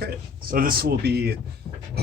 Okay, so this will be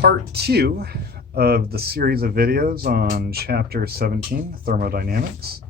part 2 of the series of videos on Chapter 17, Thermodynamics,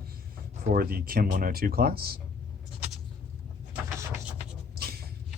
for the CHEM 102 class.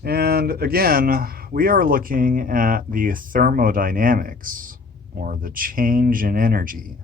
And again, we are looking at the thermodynamics, or the change in energy,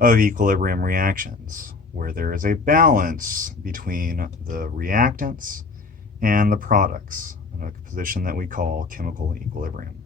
of equilibrium reactions, where there is a balance between the reactants and the products, in a position that we call chemical equilibrium.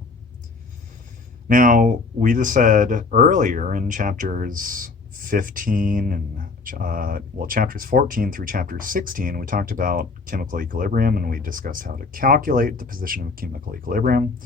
Now, we just said earlier in chapters 15 and chapters 14 through chapter 16, we talked about chemical equilibrium, and we discussed how to calculate the position of chemical equilibrium.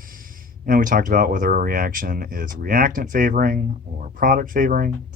And we talked about whether a reaction is reactant favoring or product favoring.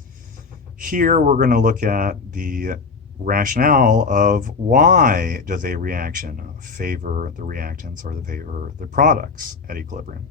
Here we're going to look at the rationale of why does a reaction favor the reactants or favor the products at equilibrium.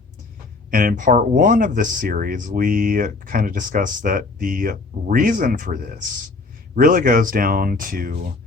And in part 1 of this series, we kind of discussed that the reason for this really goes down to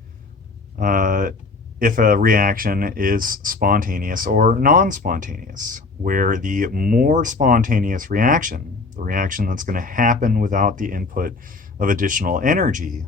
if a reaction is spontaneous or non-spontaneous, where the more spontaneous reaction, the reaction that's going to happen without the input of additional energy,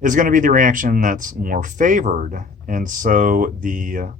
is going to be the reaction that's more favored. And so the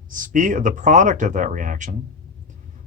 product of that reaction,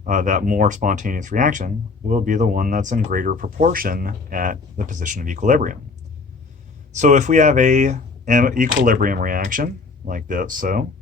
that more spontaneous reaction, will be the one that's in greater proportion at the position of equilibrium. So if we have an equilibrium reaction like this, so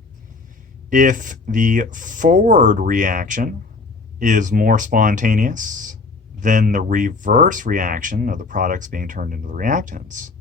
if the forward reaction is more spontaneous than the reverse reaction of the products being turned into the reactants,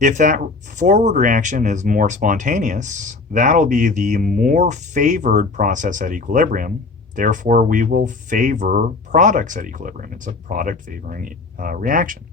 if that forward reaction is more spontaneous, that'll be the more favored process at equilibrium. Therefore, we will favor products at equilibrium. It's a product favoring reaction.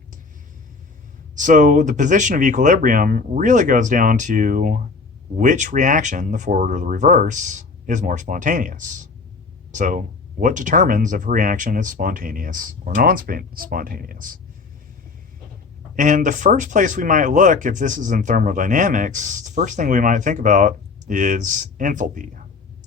So the position of equilibrium really goes down to which reaction, the forward or the reverse, is more spontaneous. So what determines if a reaction is spontaneous or non-spontaneous? And the first place we might look, if this is in thermodynamics, the first thing we might think about is enthalpy,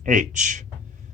H.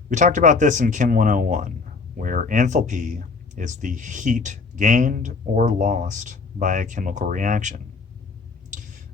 We talked about this in Chem 101, where enthalpy is the heat gained or lost by a chemical reaction,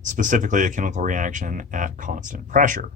specifically a chemical reaction at constant pressure.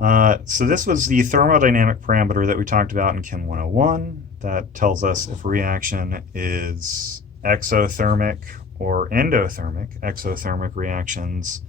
So this was the thermodynamic parameter that we talked about in Chem 101 that tells us if a reaction is exothermic or endothermic. Exothermic reactions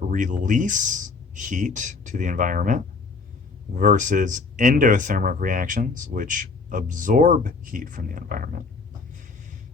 release heat to the environment versus endothermic reactions, which absorb heat from the environment.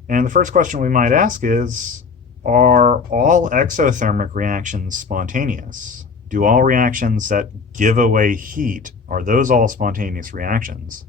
And the first question we might ask is, are all exothermic reactions spontaneous? Do all reactions that give away heat, are those all spontaneous reactions?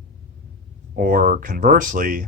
Or conversely,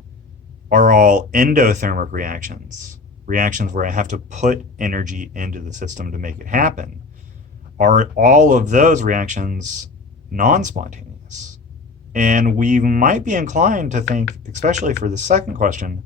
are all endothermic reactions, reactions where I have to put energy into the system to make it happen, are all of those reactions non-spontaneous? And we might be inclined to think, especially for the second question,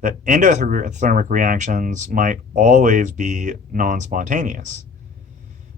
that endothermic reactions might always be non-spontaneous.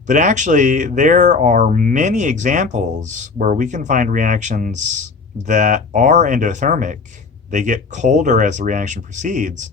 But actually, there are many examples where we can find reactions that are endothermic. They get colder as the reaction proceeds,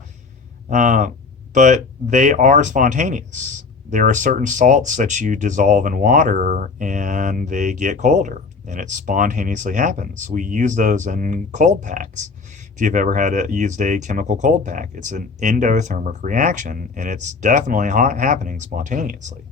but they are spontaneous. There are certain salts that you dissolve in water and they get colder, and it spontaneously happens. We use those in cold packs. If you've ever used a chemical cold pack, it's an endothermic reaction, and it's definitely happening spontaneously.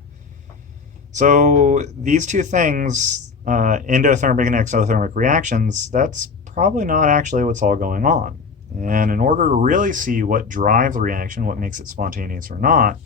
So these two things, endothermic and exothermic reactions, that's probably not actually what's all going on. And in order to really see what drives the reaction, what makes it spontaneous or not,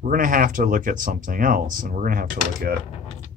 we're going to have to look at something else. And we're going to have to look at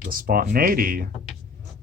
the spontaneity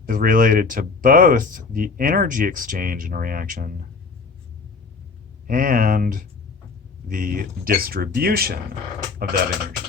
is related to both the energy exchange in a reaction and the distribution of that energy,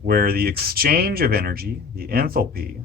where the exchange of energy, the enthalpy,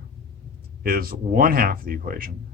is one half of the equation,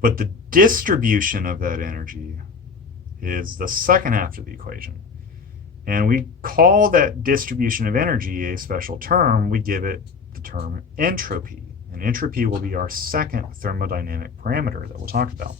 but the distribution of that energy is the second half of the equation. And we call that distribution of energy a special term. We give it the term entropy. And entropy will be our second thermodynamic parameter that we'll talk about.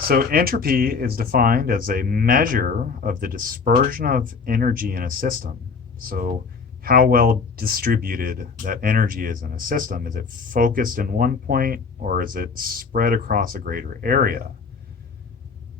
So entropy is defined as a measure of the dispersion of energy in a system. So how well distributed that energy is in a system. Is it focused in one point, or is it spread across a greater area?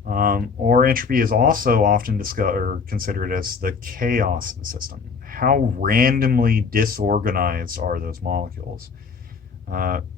Or entropy is also often considered as the chaos in the system. How randomly disorganized are those molecules?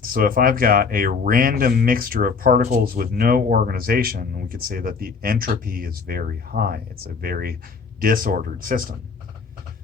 So if I've got a random mixture of particles with no organization, we could say that the entropy is very high. It's a very disordered system.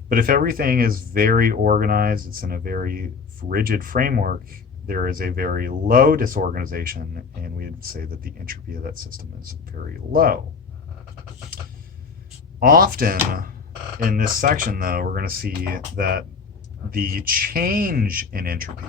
But if everything is very organized, it's in a very rigid framework, there is a very low disorganization, and we'd say that the entropy of that system is very low. Often in this section, though, we're going to see that the change in entropy,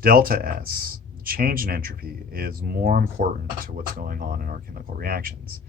delta S, change in entropy, is more important to what's going on in our chemical reactions.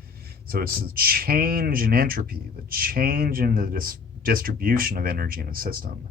So it's the change in entropy, the change in the distribution of energy in a system,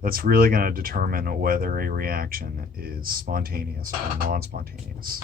that's really going to determine whether a reaction is spontaneous or non-spontaneous.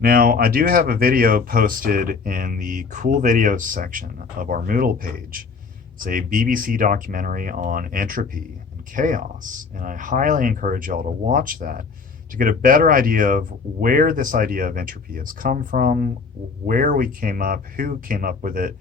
Now, I do have a video posted in the cool videos section of our Moodle page. It's a BBC documentary on entropy and chaos, and I highly encourage y'all to watch that to get a better idea of where this idea of entropy has come from, where we came up, who came up with it,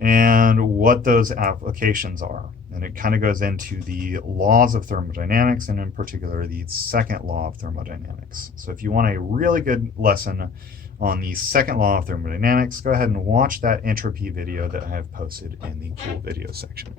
and what those applications are. And it kind of goes into the laws of thermodynamics, and in particular the second law of thermodynamics. So if you want a really good lesson on the second law of thermodynamics, go ahead and watch that entropy video that I have posted in the cool video section.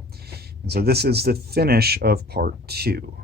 And so this is the finish of part 2.